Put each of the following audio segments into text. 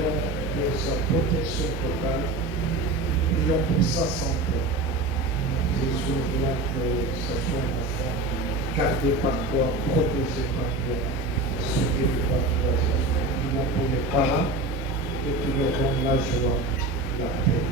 prions pour sa protection totale. Prions pour sa santé. Jésus, voulons que ce soit un enfant gardé par toi, protégé par toi, soutenu par toi. Prions pour les parents et tu leur donnes la joie, la paix.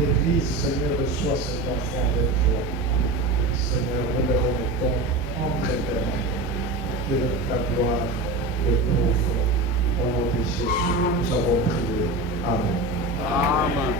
L'Église, Seigneur, reçoit cet enfant avec toi. Seigneur, nous le remettons entre tes mains. Que ta gloire le pauvre. Au nom de Jésus, nous avons prié. Amen. Amen.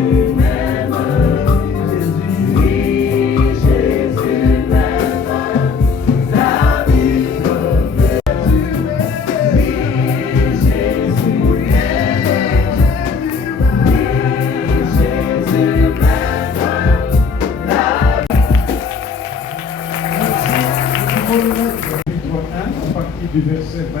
Du verset 20.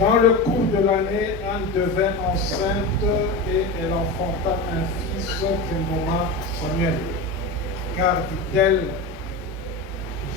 Dans le cours de l'année, Anne devint enceinte et elle enfanta un fils qu'elle nomma Samuel. Car, dit-elle,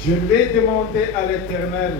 je l'ai demandé à l'Éternel.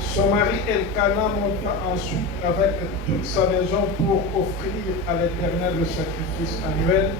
Son mari Elkana monta ensuite avec toute sa maison pour offrir à l'Éternel le sacrifice annuel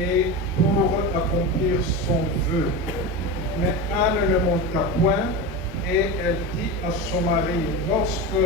et pour accomplir son vœu. Mais Anne ne monta point et elle dit à son mari, lorsque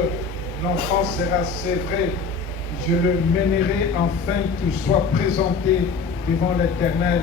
l'enfant sera sévré, je le mènerai afin qu'il soit présenté devant l'Éternel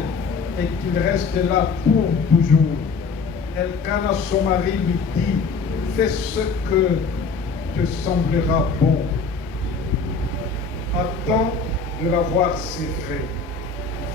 et qu'il reste là pour toujours. Elkana, son mari, lui dit, fais ce que te semblera bon. Attends de l'avoir sévré.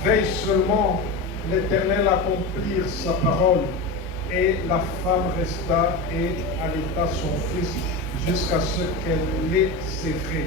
Veille seulement l'Éternel accomplir sa parole. Et la femme resta et allaita son fils jusqu'à ce qu'elle l'ait sévré.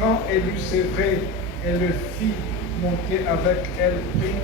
Quand elle eut sévré, elle le fit monter avec elle, prit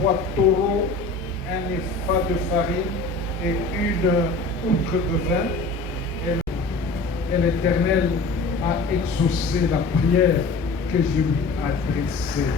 3 taureaux, un épha de farine et une outre de vin. Et l'Éternel a exaucé la prière que je lui adressais.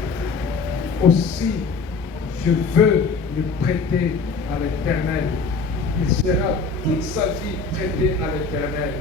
Aussi, je veux le prêter à l'Éternel. Il sera toute sa vie prêté à l'Éternel.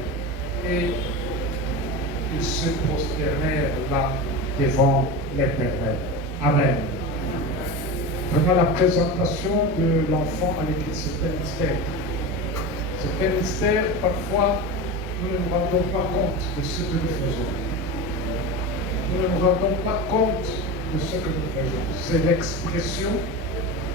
Et ils se prosternèrent là devant l'Éternel. Amen. Vraiment la présentation de l'enfant à l'Église, c'est un mystère. C'est un mystère, parfois, nous ne nous rendons pas compte de ce que nous faisons. Nous ne nous rendons pas compte de ce que nous faisons. C'est l'expression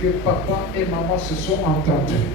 que papa et maman se sont entendus.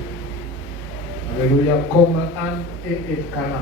Alléluia, comme Anne et Elkana.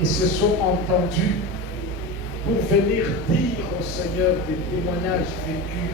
Ils se sont entendus pour venir dire au Seigneur des témoignages vécus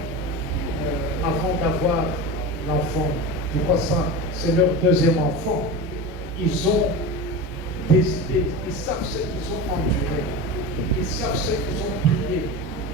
avant d'avoir l'enfant. Tu vois ça, c'est leur deuxième enfant. Ils ont décidé, ils savent ce qu'ils ont enduré, ils savent ce qu'ils ont prié,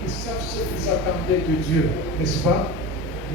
ils savent ce qu'ils attendaient de Dieu, n'est-ce pas?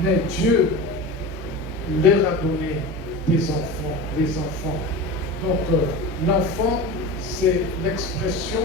Mais Dieu leur a donné des enfants. Donc l'enfant, c'est l'expression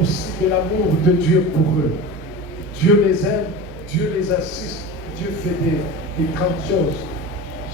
aussi de l'amour de Dieu pour eux. Dieu les aime, Dieu les assiste, Dieu fait des grandes choses.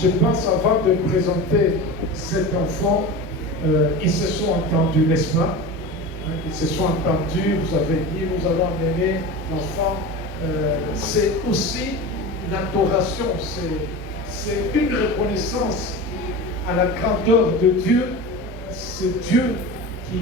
Je pense avant de présenter cet enfant, ils se sont entendus, n'est-ce pas? Ils se sont entendus, vous avez dit, nous allons amener l'enfant. C'est aussi une adoration, c'est une reconnaissance à la grandeur de Dieu. C'est Dieu qui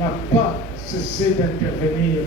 n'a pas cessé d'intervenir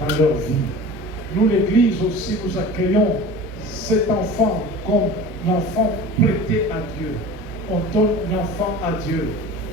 dans leur vie. Nous, l'Église aussi, nous accueillons cet enfant comme l'enfant prêté à Dieu. On donne l'enfant à Dieu.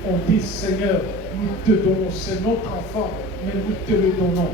On dit, Seigneur, nous te donnons, c'est notre enfant, mais nous te le donnons.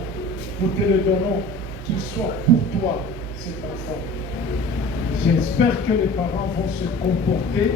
Nous te le donnons, qu'il soit pour toi, cet enfant. J'espère que les parents vont se comporter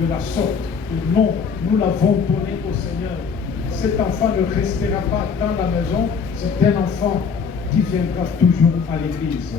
de la sorte. Non, nous l'avons donné au Seigneur. Cet enfant ne restera pas dans la maison, c'est un enfant qui viendra toujours à l'église.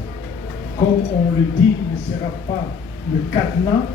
Comme on le dit, il ne sera pas le cadenas,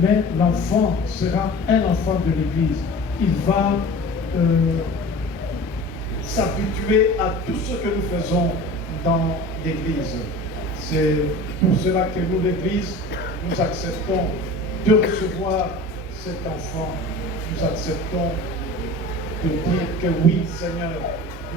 mais l'enfant sera un enfant de l'église. Il va s'habituer à tout ce que nous faisons dans l'Église. C'est pour cela que nous, l'Église, nous acceptons de recevoir cet enfant. Nous acceptons de dire que oui, Seigneur,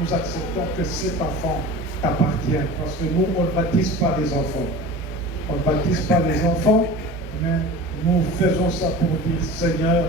nous acceptons que cet enfant t'appartient. Parce que nous, on ne baptise pas les enfants. On ne baptise pas les enfants, mais nous faisons ça pour dire, Seigneur,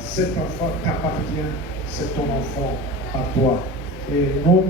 cet enfant t'appartient, c'est ton enfant à toi. Et nous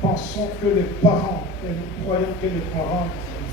pensons que les parents, et nous croyons que les parents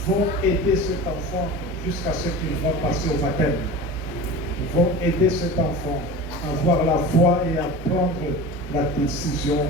vont aider cet enfant jusqu'à ce qu'il va passer au baptême. Ils vont aider cet enfant à avoir la foi et à prendre la décision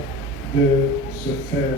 de se faire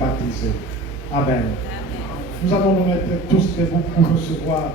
baptiser. Amen. Nous allons nous mettre tous debout pour recevoir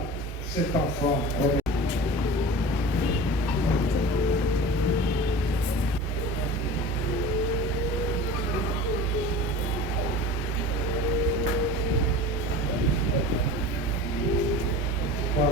cet enfant.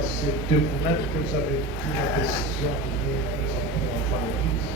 C'est de vous-même que vous avez pris la décision de nous entrer enfant à l'Église.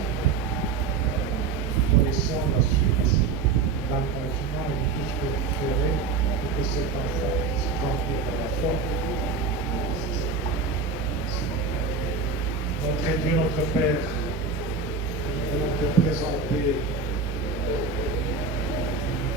Connaissant la suite, l'engagement et tout ce que vous ferez pour que cet enfant puisse grandir dans la foi. Notre Dieu, notre Père, nous voulons te présenter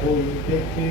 Boïdeke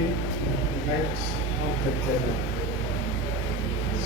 Maître entre tes mains.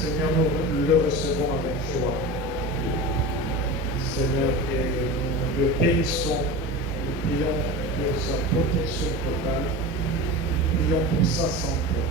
Seigneur, nous le recevons avec joie. Seigneur, et nous le bénissons, nous prions pour sa protection totale, nous prions pour sa santé.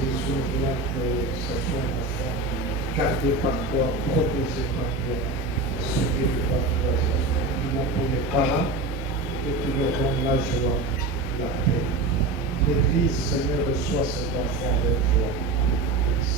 Jésus, nous voulons que ce soit un enfant gardé par toi, protégé par toi, soutenu par toi. Nous prions pour les parents, que tu leur donnes la joie, la paix. L'Église, Seigneur, reçoit cet enfant avec joie.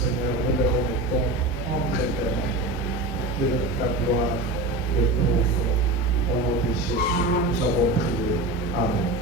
Seigneur, nous le remettons entre tes mains, de ta gloire, le pauvre. Au nom de Jésus, nous avons prié. Amen.